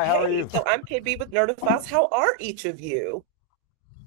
Hi, how are Hey, you? so I'm KB with Nerdophiles. How are each of you?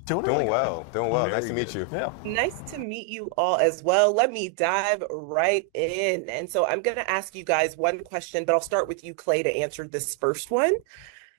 Doing really Doing good. well, doing well. Nice Very to meet good. you. Yeah. Nice to meet you all as well. Let me dive right in. And so I'm going to ask you guys one question, but I'll start with you, Clay, to answer this first one.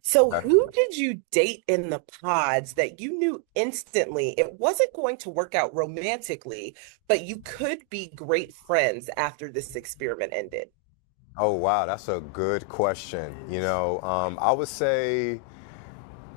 So, Okay. who did you date in the pods that you knew instantly it wasn't going to work out romantically, but you could be great friends after this experiment ended? Oh wow, that's a good question. I would say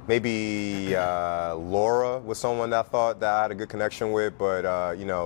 maybe Laura was someone that I thought that I had a good connection with, but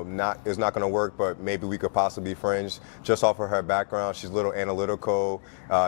not it's not going to work. But maybe we could possibly be friends just off of her background. She's a little analytical,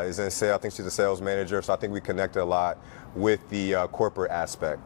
is in sales. I think she's a sales manager, so I think we connected a lot with the corporate aspect.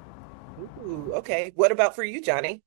Ooh, okay. What about for you, Johnny?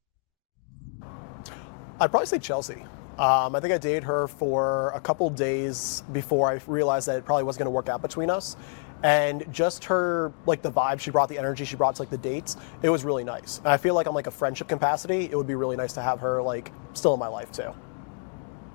I'd probably say Chelsea. I think I dated her for a couple days before I realized that it probably wasn't going to work out between us. And just her, like the vibe she brought, the energy she brought to like the dates, it was really nice. And I feel like on like a friendship capacity, it would be really nice to have her like still in my life too.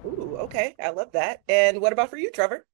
Ooh, okay. I love that. And what about for you, Trevor?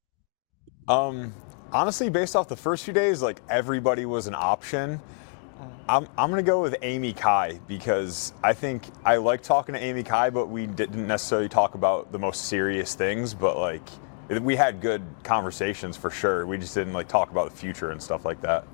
Um, Honestly, based off the first few days, like everybody was an option. I'm gonna go with Amy Kai because I think I like talking to Amy Kai, but we didn't necessarily talk about the most serious things. But like, we had good conversations for sure. We just didn't like talk about the future and stuff like that.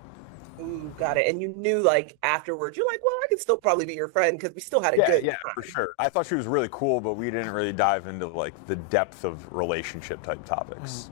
Ooh, got it. And you knew like afterwards, you're like, well, I can still probably be your friend because we still had a Yeah, good yeah, for time. sure. I thought she was really cool, but we didn't really dive into like the depth of relationship type topics.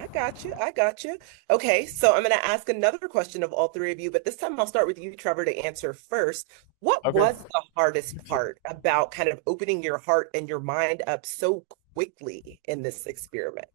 I got you. I got you. Okay, so I'm going to ask another question of all three of you, but this time I'll start with you, Trevor, to answer first. What Okay. was the hardest part about kind of opening your heart and your mind up so quickly in this experiment?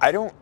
I don't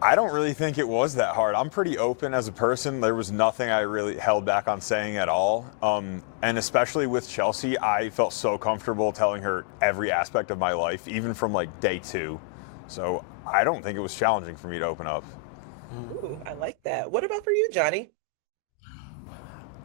I don't really think it was that hard. I'm pretty open as a person. There was nothing I really held back on saying at all. And especially with Chelsea, I felt so comfortable telling her every aspect of my life, even from like day 2. So I don't think it was challenging for me to open up. Ooh, I like that. What about for you, Johnny?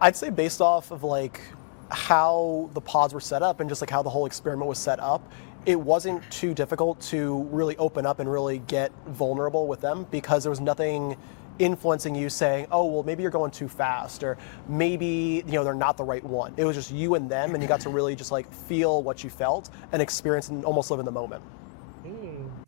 I'd say based off of like how the pods were set up and just like how the whole experiment was set up, it wasn't too difficult to really open up and really get vulnerable with them because there was nothing influencing you saying, oh, well, maybe you're going too fast or maybe, they're not the right one. It was just you and them and you got to really just like feel what you felt and experience and almost live in the moment.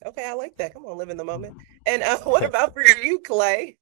Okay, I like that. Come on, live in the moment. And what about for you, Clay?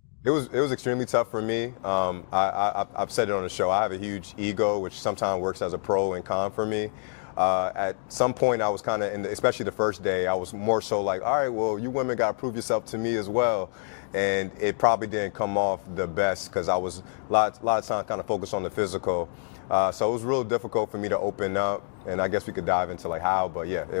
It was extremely tough for me. I've said it on the show. I have a huge ego, which sometimes works as a pro and con for me. At some point, I was kind of, especially the first day, I was more so like, all right, well, you women got to prove yourself to me as well. And it probably didn't come off the best because I was a lot of time kind of focused on the physical. So it was real difficult for me to open up. And I guess we could dive into like how, but yeah, it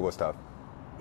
was tough.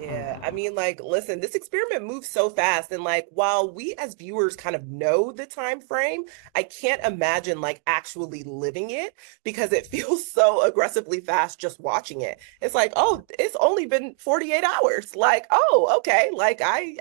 Yeah, I mean, like, listen, this experiment moves so fast, and like, while we as viewers kind of know the time frame, I can't imagine like actually living it because it feels so aggressively fast just watching it. It's like, oh, it's only been 48 hours. Like, oh, okay. Like, I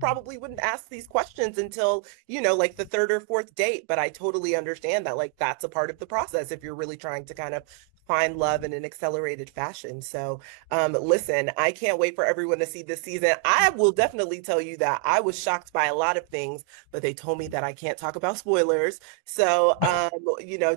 probably wouldn't ask these questions until, like the third or fourth date, but I totally understand that like that's a part of the process if you're really trying to kind of find love in an accelerated fashion. So, listen, I can't wait for everyone to see this season. I will definitely tell you that I was shocked by a lot of things, but they told me that I can't talk about spoilers. So,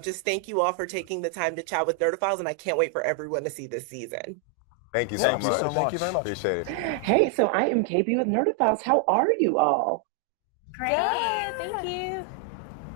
just thank you all for taking the time to chat with Nerdophiles, and I can't wait for everyone to see this season. Thank you Yeah, so Thank you much. so absolutely. Thank you much. very much. Appreciate it. Hey, so I am KB with Nerdophiles. How are you all? Great, thank you.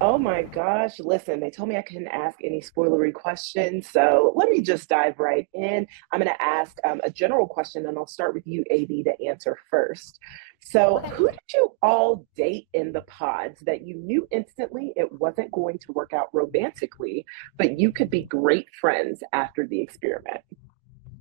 Oh my gosh, listen, they told me I couldn't ask any spoilery questions, so let me just dive right in. I'm going to ask a general question, and I'll start with you, AB, to answer first. So, Okay. who did you all date in the pods that you knew instantly it wasn't going to work out romantically, but you could be great friends after the experiment?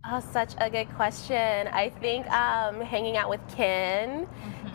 Oh, such a good question. I think hanging out with Ken.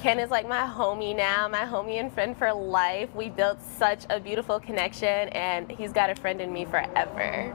Ken is like my homie now, my homie and friend for life. We built such a beautiful connection, and he's got a friend in me forever.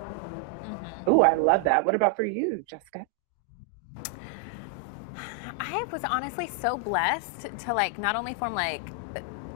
Oh, I love that. What about for you, Jessica? I was honestly so blessed to like not only form like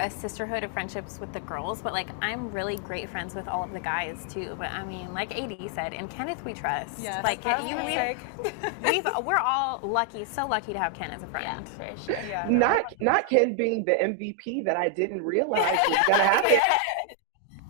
a sisterhood of friendships with the girls, but like I'm really great friends with all of the guys too. But I mean, like AD said, in Kenneth we trust. Yes, Like that's you, what I'm saying. we're all lucky, so lucky to have Ken as a friend. Yeah, for sure. Yeah. Not Ken being the MVP that I didn't realize was gonna happen.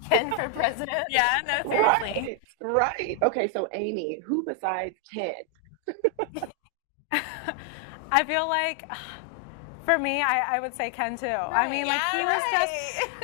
Ken for president. Yeah, no, seriously. Right. Okay, so Amy, who besides Ken? I feel like, for me, I would say Ken too. I mean, like he was just,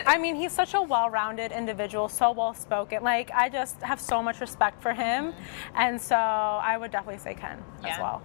I mean, he's such a well-rounded individual, so well-spoken. Like I just have so much respect for him, and so I would definitely say Ken as well.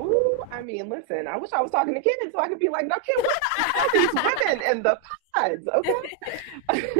Ooh, I mean, listen, I wish I was talking to Ken so I could be like, no, Ken, what these women in the pods, okay?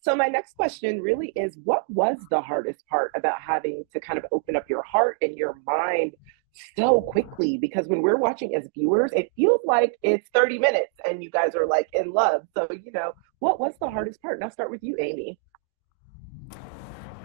So my next question really is, what was the hardest part about having to kind of open up your heart and your mind so quickly? Because when we're watching as viewers, it feels like it's 30 minutes and you guys are like in love. So, what was the hardest part? And I'll start with you, Amy.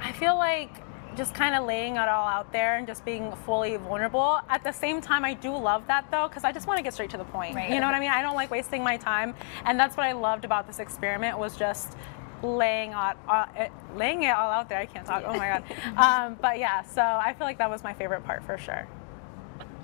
I feel like just kind of laying it all out there and just being fully vulnerable. At the same time, I do love that though, because I just want to get straight to the point. Right. You know what I mean? I don't like wasting my time, and that's what I loved about this experiment was just laying it all out there. I can't talk. Oh my god. But yeah, so I feel like that was my favorite part for sure.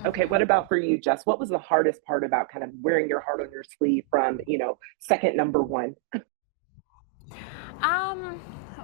Okay, what about for you, Jess? What was the hardest part about kind of wearing your heart on your sleeve from, second number one?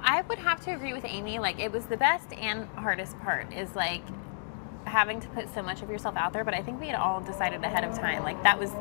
I would have to agree with Amy. Like it was the best and hardest part is like having to put so much of yourself out there, but I think we had all decided ahead of time. Like that was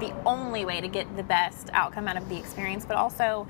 the only way to get the best outcome out of the experience, but also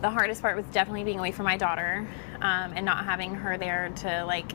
the hardest part was definitely being away from my daughter, and not having her there to like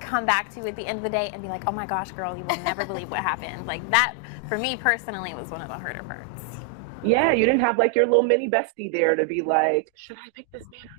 come back to at the end of the day and be like, oh my gosh, girl, you will never believe what happened. Like that, for me personally, was one of the harder parts. Yeah, you didn't have like your little mini bestie there to be like, should I pick this man?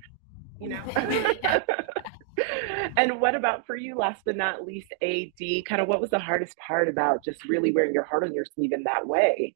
And what about for you, last but not least, AD, kind of what was the hardest part about just really wearing your heart on your sleeve in that way?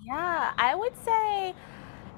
Yeah, I would say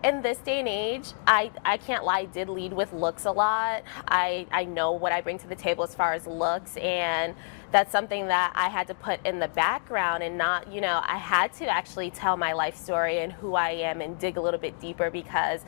in this day and age, I can't lie, I did lead with looks a lot. I know what I bring to the table as far as looks, and that's something that I had to put in the background and not, I had to actually tell my life story and who I am and dig a little bit deeper because,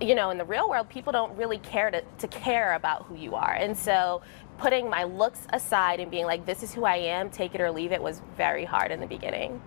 in the real world, people don't really care to care about who you are. And so putting my looks aside and being like, this is who I am, take it or leave it, was very hard in the beginning.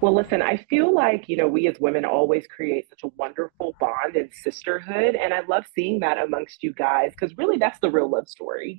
Well, listen, I feel like, we as women always create such a wonderful bond and sisterhood. And I love seeing that amongst you guys, because really that's the real love story,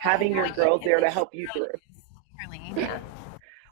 having your girls there to help you through. Really. Yeah.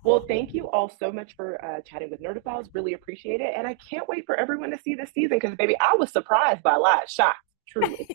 Well, thank you all so much for chatting with Nerdophiles. Really appreciate it. And I can't wait for everyone to see this season because, baby, I was surprised by a lot. Shocked, truly.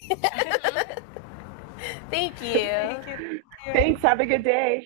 Thank you. Thank you. Thanks. Have a good day.